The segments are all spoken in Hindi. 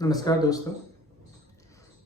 नमस्कार दोस्तों।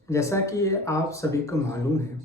जैसा कि आप सभी को मालूम है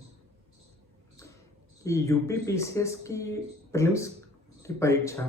कि यूपी पीसीएस की प्रीलिम्स की परीक्षा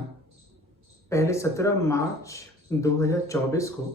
पहले 17 मार्च 2024 को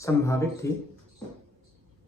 संभावित थी,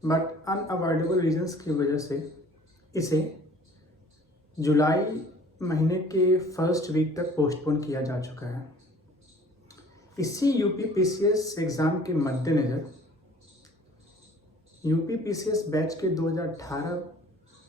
बट अनअवॉइडेबल रीजंस की वजह से इसे जुलाई महीने के फर्स्ट वीक तक पोस्टपोन किया जा चुका है। इसी यूपी पीसीएस एग्ज़ाम के मद्देनज़र यूपी पीसीएस बैच के 2018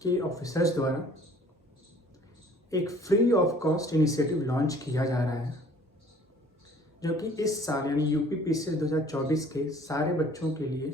के ऑफिसर्स द्वारा एक free of cost initiative launch किया जा रहा है, जो कि इस साल यानी यूपी पीसीएस 2024 के सारे बच्चों के लिए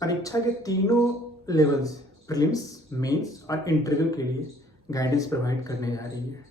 परीक्षा के तीनों लेवल्स प्रीलिम्स, मेंस और इंटरव्यू के लिए गाइडेंस प्रोवाइड करने जा रही है।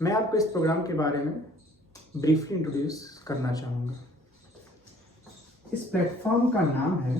मैं आपको इस प्रोग्राम के बारे में ब्रीफली इंट्रोड्यूस करना चाहूँगा। इस प्लेटफॉर्म का नाम है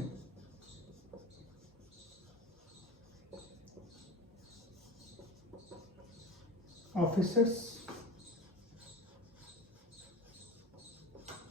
ऑफिसर्स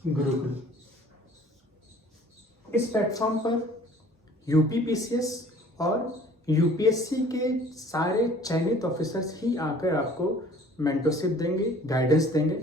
गुरुकुल। इस प्लेटफॉर्म पर यूपी पीसीएस और यूपीएससी के सारे चयनित ऑफिसर्स ही आकर आपको मेंटरशिप देंगे, गाइडेंस देंगे।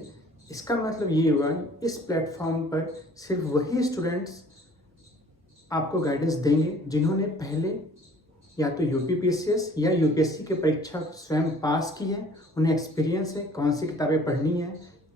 इसका मतलब ये हुआ इस प्लेटफॉर्म पर सिर्फ वही स्टूडेंट्स आपको गाइडेंस देंगे जिन्होंने पहले या तो यूपी पीसीएस या यूपीएससी की परीक्षा स्वयं पास की है, उन्हें एक्सपीरियंस है कौन सी किताबें पढ़नी है,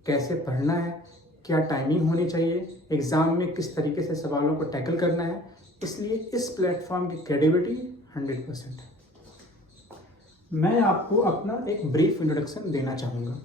कैसे पढ़ना है, क्या टाइमिंग होनी चाहिए, एग्ज़ाम में किस तरीके से सवालों को टैकल करना है। इसलिए इस प्लेटफॉर्म की क्रेडिबिलिटी 100% है। मैं आपको अपना एक ब्रीफ इंट्रोडक्शन देना चाहूँगा।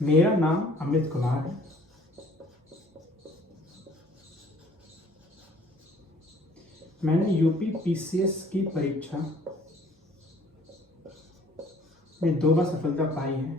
मेरा नाम अमित कुमार है। मैंने यूपी पीसीएस की परीक्षा में 2 बार सफलता पाई है।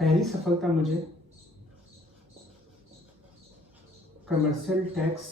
पहली सफलता मुझे कमर्शियल टैक्स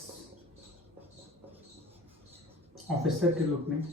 ऑफिसर के रूप में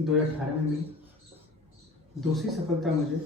2018 में मिली। दूसरी सफलता मुझे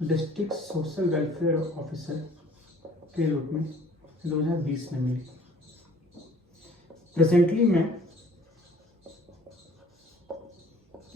डिस्ट्रिक्ट सोशल वेलफेयर ऑफिसर के रूप में 2020 में मिली। प्रेजेंटली मैं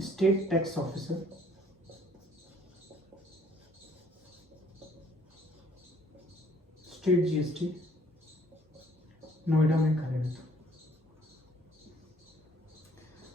state tax officer state GST Noida में कार्यरत हूँ।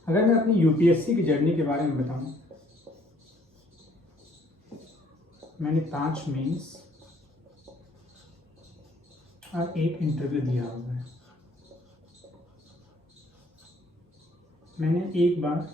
अगर मैं अपनी यूपीएससी की जर्नी के बारे में बताऊं, मैंने 5 मेंस और 1 इंटरव्यू दिया हुआ है। मैंने एक बार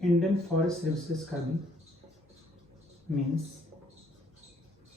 इंडियन फॉरेस्ट सर्विसेज का भी मेंस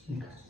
लिखा है।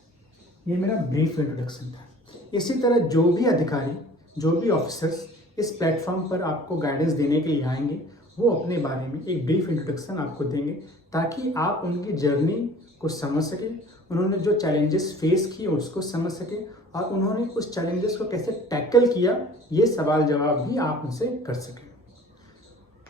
ये मेरा ब्रीफ इंट्रोडक्शन था। इसी तरह जो भी अधिकारी, जो भी ऑफिसर्स इस प्लेटफॉर्म पर आपको गाइडेंस देने के लिए आएंगे, वो अपने बारे में एक ब्रीफ इंट्रोडक्शन आपको देंगे ताकि आप उनकी जर्नी को समझ सकें, उन्होंने जो चैलेंजेस फेस किए उसको समझ सकें और उन्होंने उस चैलेंजेस को कैसे टैकल किया, ये सवाल जवाब भी आप उनसे कर सकें।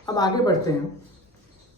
अब आगे बढ़ते हैं।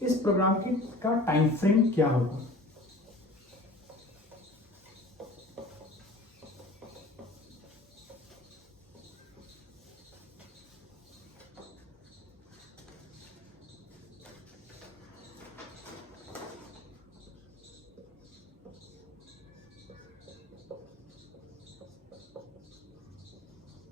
इस प्रोग्राम का टाइम फ्रेम क्या होगा?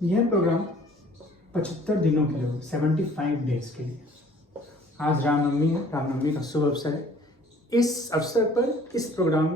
यह प्रोग्राम 75 दिनों के लिए, 75 डेज के लिए। आज रामनवमी है, रामनवमी का शुभ अवसर है। इस अवसर पर इस प्रोग्राम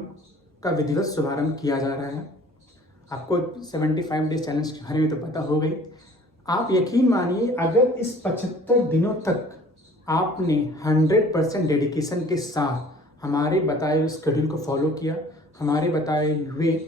का विधिवत शुभारंभ किया जा रहा है। आपको 75 डेज चैलेंज के बारे में तो पता हो गई। आप यकीन मानिए, अगर इस 75 दिनों तक आपने 100% डेडिकेशन के साथ हमारे बताए हुए शेड्यूल को फॉलो किया, हमारे बताए हुए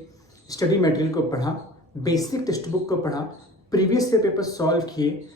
स्टडी मटेरियल को पढ़ा, बेसिक टेक्स्ट बुक को पढ़ा, प्रीवियस ईयर पेपर सॉल्व किए,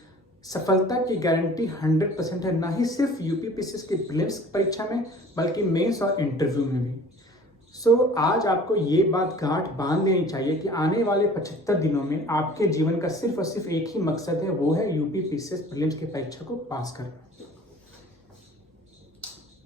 सफलता की गारंटी 100% है। ना ही सिर्फ यूपी पीसीएस की प्रीलिम्स परीक्षा में, बल्कि मेंस और इंटरव्यू में भी। आज आपको ये बात गांठ बांध लेनी चाहिए कि आने वाले 75 दिनों में आपके जीवन का सिर्फ और सिर्फ एक ही मकसद है, वो है यूपी पीसीएस प्रीलिम्स की परीक्षा को पास करना।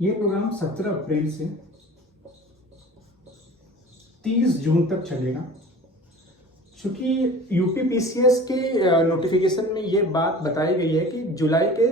ये प्रोग्राम 17 अप्रैल से 30 जून तक चलेगा। चूँकि यूपीपीसीएस के नोटिफिकेशन में ये बात बताई गई है कि जुलाई के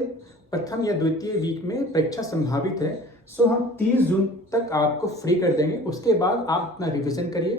प्रथम या द्वितीय वीक में परीक्षा संभावित है। सो हम 30 जून तक आपको फ्री कर देंगे। उसके बाद आप अपना रिवीजन करिए,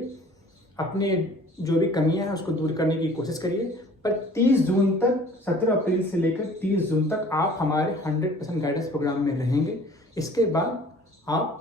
अपने जो भी कमियां हैं उसको दूर करने की कोशिश करिए। पर 30 जून तक, 17 अप्रैल से लेकर 30 जून तक आप हमारे 100% गाइडेंस प्रोग्राम में रहेंगे। इसके बाद आप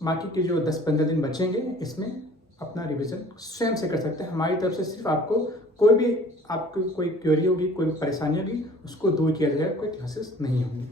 बाकी के जो 10-15 दिन बचेंगे इसमें अपना रिवीजन स्वयं से कर सकते हैं। हमारी तरफ से सिर्फ आपको कोई भी आपको कोई क्वेरी होगी, कोई परेशानी होगी, उसको दूर किया जाएगा, कोई क्लासेस नहीं होंगी।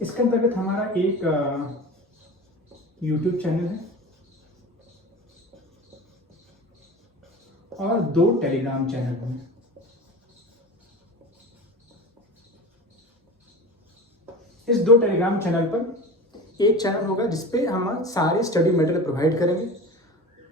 इसके अंतर्गत हमारा एक यूट्यूब चैनल है और 2 टेलीग्राम चैनल हैं। इस 2 टेलीग्राम चैनल पर एक चैनल होगा जिसपे हम सारे स्टडी मटेरियल प्रोवाइड करेंगे।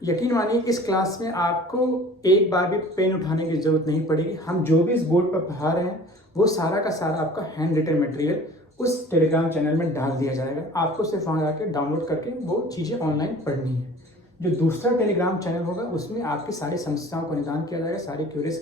यकीन मानिए इस क्लास में आपको एक बार भी पेन उठाने की जरूरत नहीं पड़ेगी। हम जो भी इस बोर्ड पर पढ़ा रहे हैं वो सारा का सारा आपका हैंड रिटन मटेरियल उस टेलीग्राम चैनल में डाल दिया जाएगा। आपको सिर्फ वहाँ जाकर डाउनलोड करके वो चीज़ें ऑनलाइन पढ़नी है। जो दूसरा टेलीग्राम चैनल होगा उसमें आपकी सारी समस्याओं का निदान किया जाएगा, सारी क्वेरीज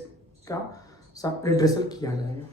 का रिड्रेसल किया जाएगा।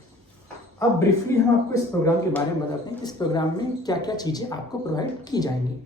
अब ब्रीफली हम आपको इस प्रोग्राम के बारे में बताते हैं। इस प्रोग्राम में क्या क्या चीज़ें आपको प्रोवाइड की जाएंगी।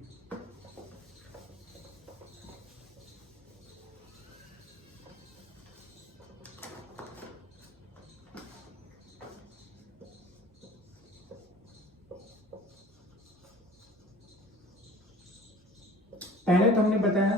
पहले तो हमने बताया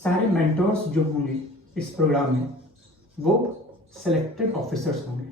सारे मेंटोर्स जो होंगे इस प्रोग्राम में वो सिलेक्टेड ऑफिसर्स होंगे।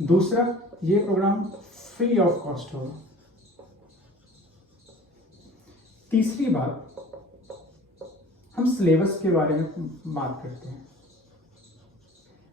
दूसरा, ये प्रोग्राम फ्री ऑफ कॉस्ट होगा। तीसरी बात, हम सिलेबस के बारे में बात करते हैं।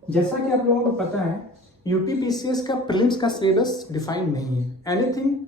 जैसा कि आप लोगों को पता है यूपीपीसीएस का प्रीलिम्स का सिलेबस डिफाइन नहीं है। Anything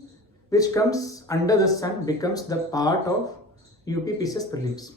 which comes under the sun becomes the part of UPPCS prelims.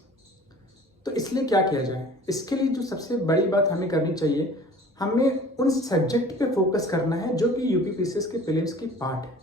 तो इसलिए क्या किया जाए, इसके लिए जो सबसे बड़ी बात हमें करनी चाहिए, हमें उन सब्जेक्ट पे फोकस करना है जो कि यूपीपीसीएस के प्रीलिम्स की पार्ट है।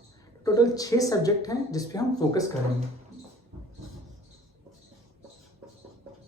टोटल 6 सब्जेक्ट हैं जिस पे हम फोकस करेंगे।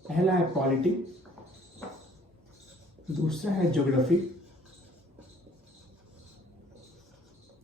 पहला है पॉलिटी, दूसरा है ज्योग्राफी,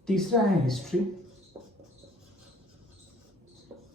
तीसरा है हिस्ट्री,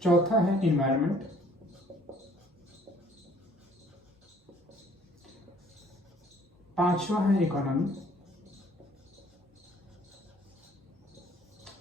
चौथा है इन्वायरमेंट, पांचवा है इकोनॉमी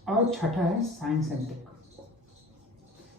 और छठा है साइंस एंड टेक।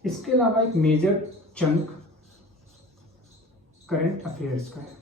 इसके अलावा एक मेजर चंक करंट अफेयर्स का है।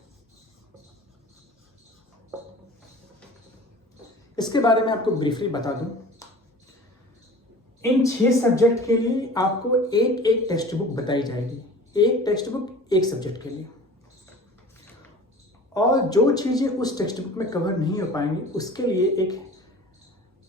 इसके बारे में आपको ब्रीफली बता दूं, इन 6 सब्जेक्ट के लिए आपको एक टेक्स्ट बुक बताई जाएगी, एक टेक्स्ट बुक एक सब्जेक्ट के लिए। और जो चीज़ें उस टेक्स्ट बुक में कवर नहीं हो पाएंगी उसके लिए एक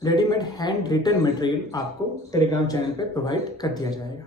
रेडीमेड हैंड रिटन मटेरियल आपको टेलीग्राम चैनल पे प्रोवाइड कर दिया जाएगा।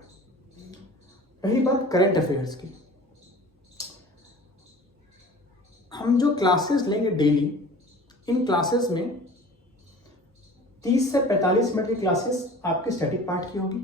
रही बात करंट अफेयर्स की, हम जो क्लासेस लेंगे डेली, इन क्लासेस में 30 से 45 मिनट की क्लासेस आपके स्टैटिक पार्ट की होगी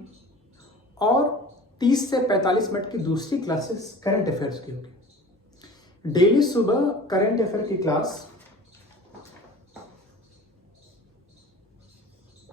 और 30 से 45 मिनट की दूसरी क्लासेस करंट अफेयर्स की होगी। डेली सुबह करंट अफेयर की क्लास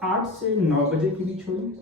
8 से 9 बजे के बीच होगी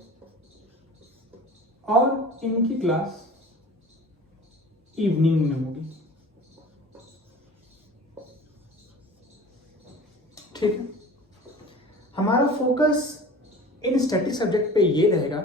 और इनकी क्लास इवनिंग में होगी। ठीक है, हमारा फोकस इन स्टैटिक सब्जेक्ट पे ये रहेगा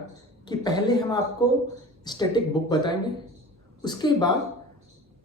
कि पहले हम आपको स्टैटिक बुक बताएंगे, उसके बाद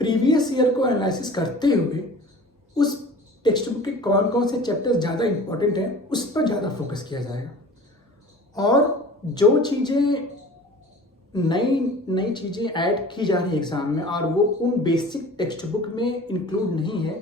प्रीवियस ईयर को एनालिसिस करते हुए उस टेक्स्ट बुक के कौन कौन से चैप्टर्स ज़्यादा इंपॉर्टेंट हैं उस पर ज़्यादा फोकस किया जाएगा। और जो चीज़ें नई चीज़ें ऐड की जा रही है एग्ज़ाम में और वो उन बेसिक टेक्स्ट बुक में इंक्लूड नहीं है,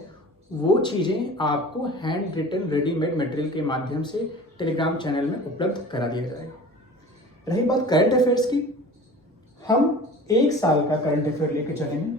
वो चीज़ें आपको हैंड रिटन रेडीमेड मटेरियल के माध्यम से टेलीग्राम चैनल में उपलब्ध करा दिया जाएगा। रही बात करंट अफेयर्स की, हम 1 साल का करंट अफेयर लेके चलेंगे।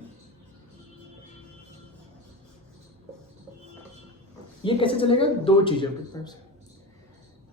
ये कैसे चलेगा? 2 चीज़ों की तरफ से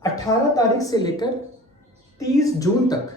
18 तारीख से लेकर 30 जून तक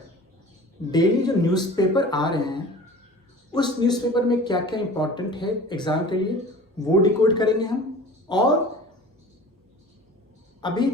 डेली जो न्यूज़पेपर आ रहे हैं उस न्यूज़पेपर में क्या क्या इंपॉर्टेंट है एग्जाम के लिए वो डिकोड करेंगे हम। और अभी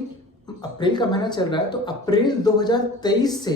अप्रैल का महीना चल रहा है तो अप्रैल 2023 से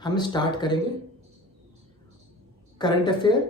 हम स्टार्ट करेंगे करंट अफेयर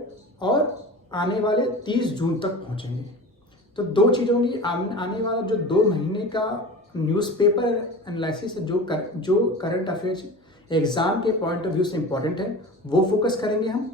और आने वाले 30 जून तक पहुंचेंगे। तो दो चीज़ों की आने वाला जो 2 महीने का न्यूज़पेपर एनालिसिस जो करंट अफेयर्स एग्ज़ाम के पॉइंट ऑफ व्यू से इम्पोर्टेंट है वो फोकस करेंगे हम,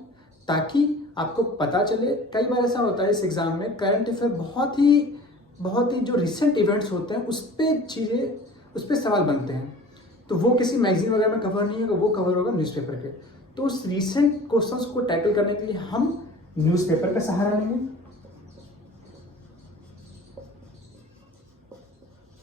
ताकि आपको पता चले। कई बार ऐसा होता है इस एग्ज़ाम में करंट अफेयर बहुत ही जो रिसेंट इवेंट्स होते हैं उस पर सवाल बनते हैं, तो वो किसी मैगजीन वगैरह में कवर नहीं होगा, वो कवर होगा न्यूज़पेपर के। तो उस रिसेंट क्वेश्चंस को टैकल करने के लिए हम न्यूज़पेपर का सहारा लेंगे।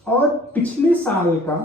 और पिछले साल का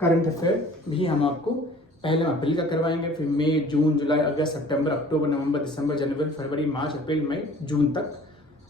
करंट अफेयर भी हम आपको पहले अप्रैल का करवाएंगे, फिर मई, जून, जुलाई, अगस्त, सितंबर, अक्टूबर, नवंबर, दिसंबर, जनवरी, फरवरी, मार्च, अप्रैल, मई, जून तक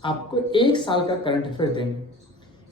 आपको 1 साल का करंट अफेयर देंगे।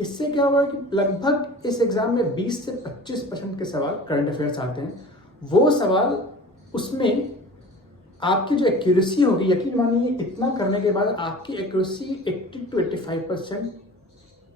इससे क्या होगा कि लगभग इस एग्जाम में 20 से 25% के सवाल करंट अफेयर्स आते हैं। वो सवाल उसमें आपकी जो एक्यूरेसी होगी, यकीन मानिए इतना करने के बाद आपकी एक्यूरेसी 80 to 85%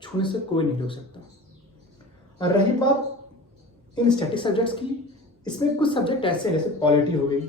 छूने से कोई नहीं रोक सकता। और रही बात इन स्टैटिक सब्जेक्ट्स की, इसमें कुछ सब्जेक्ट ऐसे हैं जैसे पॉलिटी हो गई,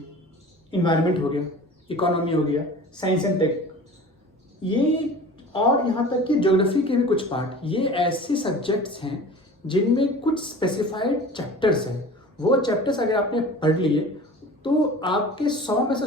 इन्वायरमेंट हो गया, इकोनॉमी हो गया, साइंस एंड टेक, ये और यहाँ तक कि ज्योग्राफी के भी कुछ पार्ट, ये ऐसे सब्जेक्ट्स हैं जिनमें कुछ स्पेसिफाइड चैप्टर्स हैं। वो चैप्टर्स अगर आपने पढ़ लिए तो आपके 100 में से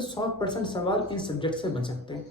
100% सवाल इन सब्जेक्ट से बन सकते हैं।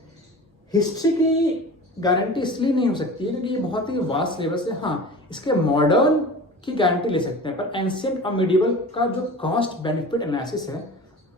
हिस्ट्री की गारंटी इसलिए नहीं हो सकती है क्योंकि ये बहुत ही वास्ट सिलेबस है। हाँ, इसके मॉडर्न की गारंटी ले सकते हैं, पर एंशिएंट और मिडिवल का जो कॉस्ट बेनिफिट एनालिसिस है,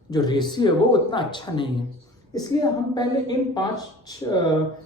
जो रेशियो है, वो उतना अच्छा नहीं है। इसलिए हम पहले इन 5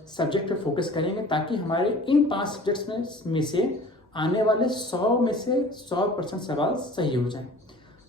सब्जेक्ट पे फोकस करेंगे ताकि हमारे इन 5 सब्जेक्ट्स में से आने वाले 100 में से 100% सवाल सही हो जाए।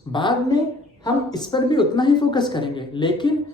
बाद में हम इस पर भी उतना ही फोकस करेंगे, लेकिन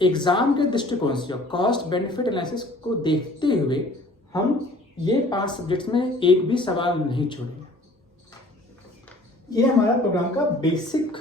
एग्जाम के दृष्टिकोण से कॉस्ट बेनिफिट एनालिसिस को देखते हुए हम ये 5 सब्जेक्ट्स में एक भी सवाल नहीं छोड़ेंगे। ये हमारा प्रोग्राम का बेसिक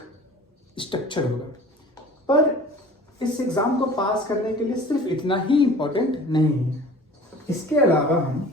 स्ट्रक्चर होगा। पर इस एग्जाम को पास करने के लिए सिर्फ इतना ही इंपॉर्टेंट नहीं है, इसके अलावा हम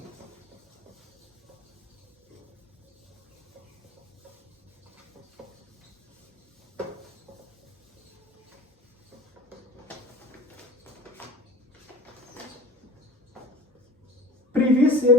प्रीवियस ईयर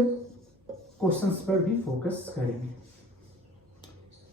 क्वेश्चंस पर भी फोकस करेंगे।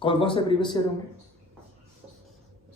कौन कौन से प्रीवियस ईयर होंगे?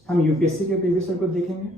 हम यूपीएससी के प्रीवियस ईयर को देखेंगे,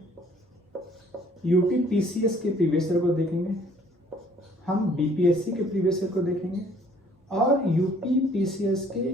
यूपी पीसीएस के प्रीवियस ईयर को देखेंगे, हम बीपीएससी के प्रीवियस ईयर को देखेंगे और यूपी पीसीएस के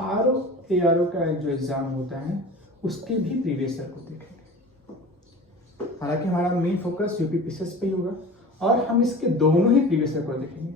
आरओ एआरओ का जो एग्जाम होता है उसके भी प्रीवियस ईयर को देखेंगे। हालांकि हमारा मेन फोकस यूपी पीसीएस पे ही होगा और हम इसके दोनों ही प्रीवियस ईयर को देखेंगे।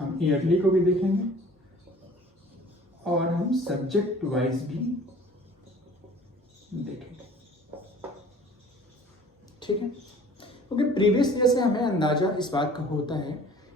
हम ईयरली को भी देखेंगे और हम सब्जेक्ट वाइज भी देखेंगे। ठीक है, क्योंकि प्रीवियस ईयर से हमें अंदाजा इस बात का होता है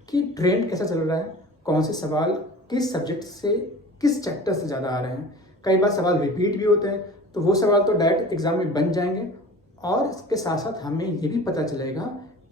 कि ट्रेंड कैसा चल रहा है, कौन से सवाल किस सब्जेक्ट से किस चैप्टर से ज़्यादा आ रहे हैं। कई बार सवाल रिपीट भी होते हैं, तो वो सवाल तो डायरेक्ट एग्जाम में बन जाएंगे और इसके साथ साथ हमें ये भी पता चलेगा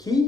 कि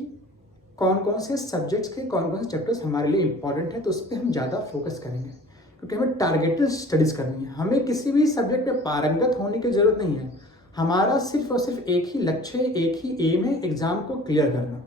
कौन कौन से सब्जेक्ट्स के कौन कौन से चैप्टर्स हमारे लिए इंपॉर्टेंट है, तो उस पर हम ज़्यादा फोकस करेंगे क्योंकि हमें टारगेटेड स्टडीज़ करनी है। हमें किसी भी सब्जेक्ट में पारंगत होने की ज़रूरत नहीं है, हमारा सिर्फ और सिर्फ एक ही लक्ष्य है, एक ही एम है, एग्जाम को क्लियर करना।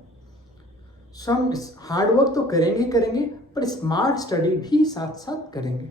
सो हम हार्ड वर्क तो करेंगे पर स्मार्ट स्टडी भी साथ साथ करेंगे।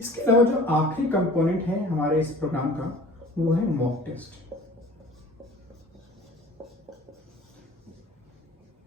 इसके अलावा जो आखिरी कंपोनेंट है हमारे इस प्रोग्राम का वो है मॉक टेस्ट।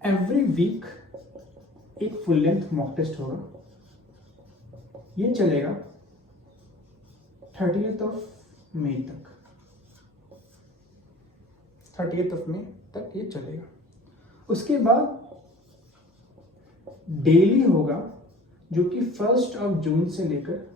एवरी वीक एक फुल लेंथ मॉक टेस्ट होगा, ये चलेगा 30th मई तक, 30th मई तक ये चलेगा। उसके बाद डेली होगा जो कि 1 जून से लेकर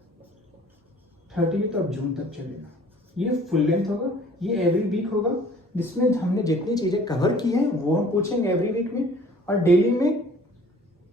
30 जून तक चलेगा। ये फुल लेंथ होगा, ये एवरी वीक होगा, जिसमें हमने जितनी चीज़ें कवर की हैं वो हम पूछेंगे एवरी वीक में, और डेली में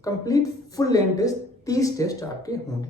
complete full length test 30 test आपके होंगे।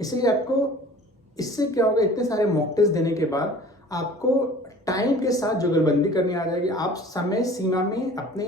इसलिए आपको इससे क्या होगा, इतने सारे मॉक टेस्ट देने के बाद आपको टाइम के साथ जुगलबंदी करनी आ जाएगी। आप समय सीमा में अपने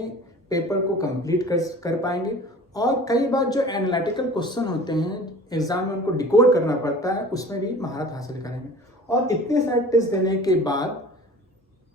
पेपर को कंप्लीट कर पाएंगे। और कई बार जो एनालिटिकल क्वेश्चन होते हैं एग्जाम में, उनको डिकोड करना पड़ता है, उसमें भी महारत हासिल करेंगे। और इतने सारे टेस्ट देने के बाद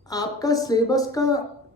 आपका सिलेबस का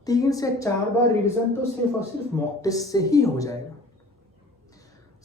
3 से 4 बार रिवीजन तो सिर्फ और सिर्फ मॉक टेस्ट से ही हो जाएगा।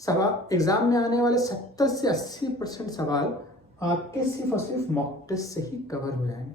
सवाल एग्जाम में आने वाले 70 से 80% सवाल आपके सिर्फ और सिर्फ मॉक टेस्ट से ही कवर हो जाएंगे।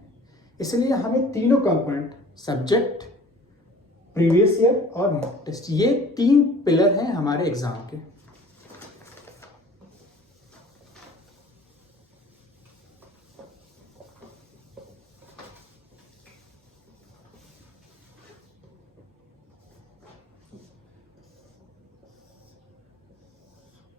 इसलिए हमें तीनों कंपोनेंट, सब्जेक्ट, प्रीवियस ईयर और मॉक टेस्ट, ये 3 पिलर हैं हमारे एग्जाम के।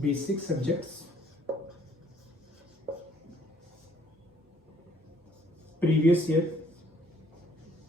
Basic subjects, previous year,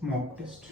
mock test,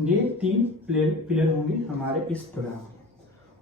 ये 3 पिलर होंगे हमारे इस प्रोग्राम में।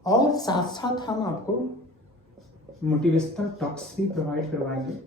और साथ साथ हम आपको मोटिवेशनल टॉक्स भी प्रोवाइड करवाएंगे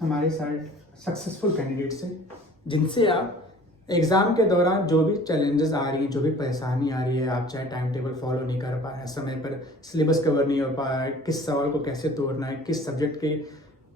हमारे सारे सक्सेसफुल कैंडिडेट से, जिनसे आप एग्ज़ाम के दौरान जो भी चैलेंजेस आ रही हैं, जो भी परेशानी आ रही है, आप चाहे टाइम टेबल फॉलो नहीं कर पा रहे हैं, समय पर सिलेबस कवर नहीं हो पा रहा है, किस सवाल को कैसे तोड़ना है, किस सब्जेक्ट के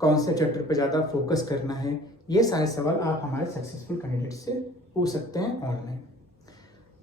कौन से चैप्टर पर ज़्यादा फोकस करना है, ये सारे सवाल आप हमारे सक्सेसफुल कैंडिडेट से पूछ सकते हैं ऑनलाइन।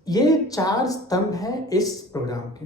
ये 4 स्तंभ हैं इस प्रोग्राम के।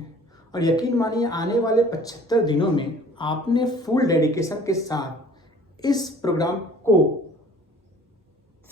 और यकीन मानिए, आने वाले 75 दिनों में आपने फुल डेडिकेशन के साथ इस प्रोग्राम को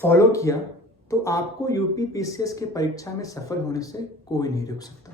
फॉलो किया तो आपको यूपी पीसीएस की परीक्षा में सफल होने से कोई नहीं रोक सकता।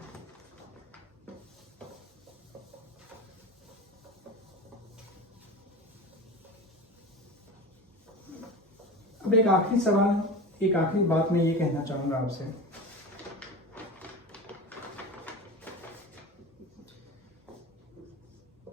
अब एक आखिरी सवाल, एक आखिरी बात मैं ये कहना चाहूंगा आपसे।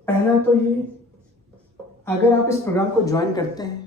पहला तो ये, अगर आप इस प्रोग्राम को ज्वाइन करते हैं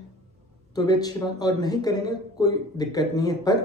तो भी अच्छी बात, और नहीं करेंगे कोई दिक्कत नहीं है। पर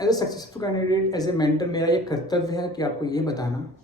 as a successful candidate, as a mentor, मेरा ये कर्तव्य है कि आपको ये बताना,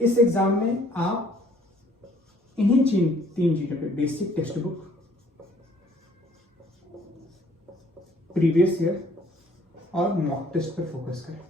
इस एग्ज़ाम में आप इन्हीं 3 चीज़ों पे, basic text book, previous year और मॉक टेस्ट पर फोकस करें।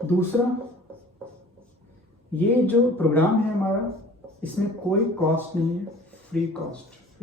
दूसरा, ये जो प्रोग्राम है हमारा, इसमें कोई कॉस्ट नहीं है, फ्री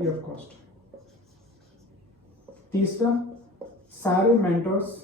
ऑफ कॉस्ट। तीसरा, सारे मेंटर्स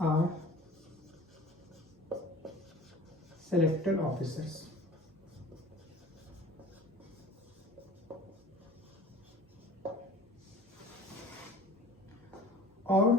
आर सेलेक्टेड ऑफिसर्स। और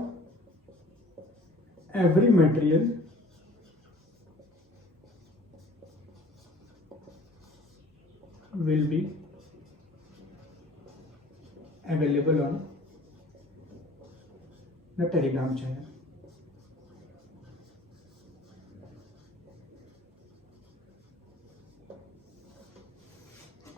every material will be available on the Telegram channel.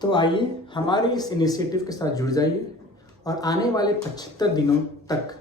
तो आइए हमारे इस इनिशिएटिव के साथ जुड़ जाइए और आने वाले 75 दिनों तक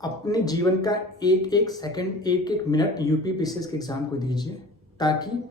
अपने जीवन का एक एक सेकंड, एक एक मिनट यूपी पीसीएस के एग्ज़ाम को दीजिए, ताकि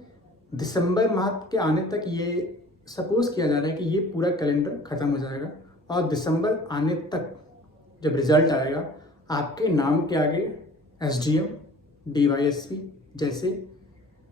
दिसंबर माह के आने तक, ये सपोज किया जा रहा है कि ये पूरा कैलेंडर ख़त्म हो जाएगा और दिसंबर आने तक जब रिजल्ट आएगा, आपके नाम के आगे एसडीएम, डीवाईएसपी जैसे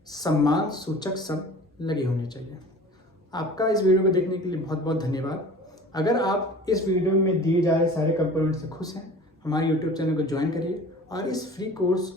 सम्मान सूचक सब लगे होने चाहिए। आपका इस वीडियो को देखने के लिए बहुत बहुत धन्यवाद। अगर आप इस वीडियो में दिए जा रहे सारे कंपोनेंट से खुश हैं, हमारे यूट्यूब चैनल को ज्वाइन करिए और इस फ्री कोर्स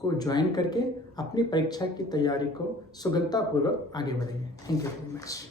को ज्वाइन करके अपनी परीक्षा की तैयारी को सुगमतापूर्वक आगे बढ़ाइए। Thank you very much.